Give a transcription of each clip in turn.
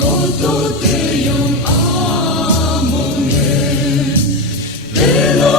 goto te yung among Pero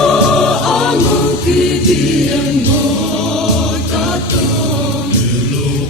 among kitiyan mo katong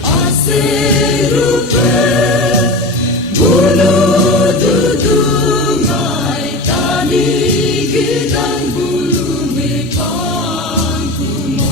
Aserupe Bulo dudungay tanigid ang bulumi pangkumang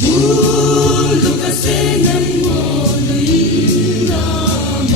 Bulo kasengan mo luinaman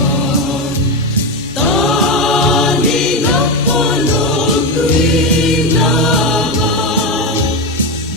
Taning apolog luinaman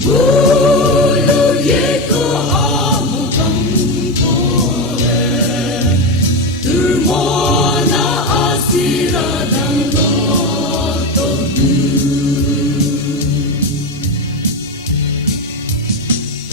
Bulo yeko amo kampore Turmo na asiradang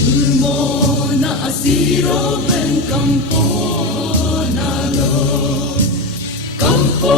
Turmona asiro ben campo nalo Campo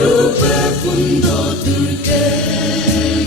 rupe pundo turke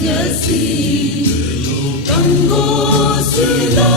ngasi Tango sila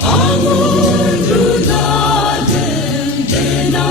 Angun rudaden Dena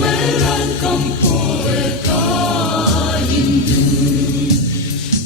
meran campo eka hindu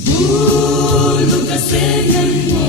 Bulu kasengan mo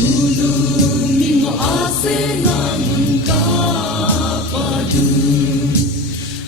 Dulumi mo ase namun kapadu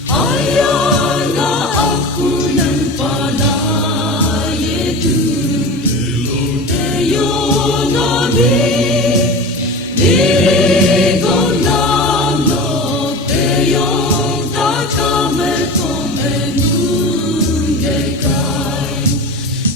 Ayaw na ako ng palayedu Teyo nami Dirigong namo Teyo takame komenungekay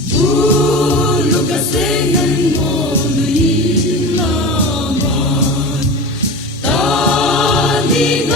Bulu kasengan mo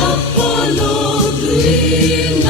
Apollo luinaman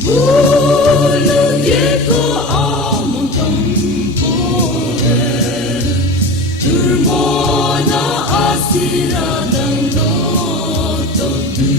Bulo yeko among kampore Turmo na asiradang lotodu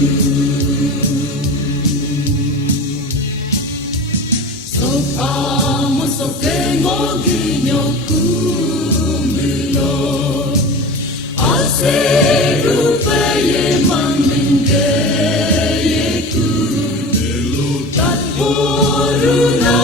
Sok amo sok kengo ginyoku milo Aserupe ye mangenge ye ku Tat puruna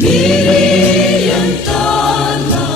miriyan tala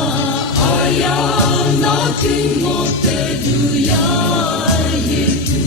Ayaw natin mo te duyay ye ku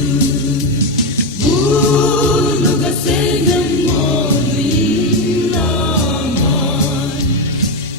Bulo kasengan mo luinaman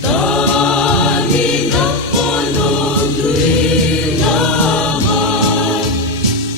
Taning apolog luinaman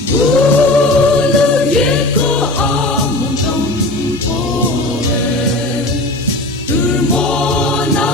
Bulo yeko among kampore Turmo na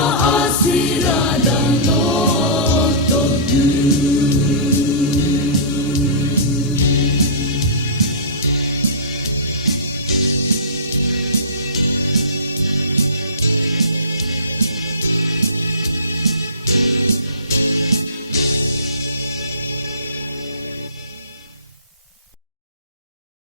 asiradang lotodu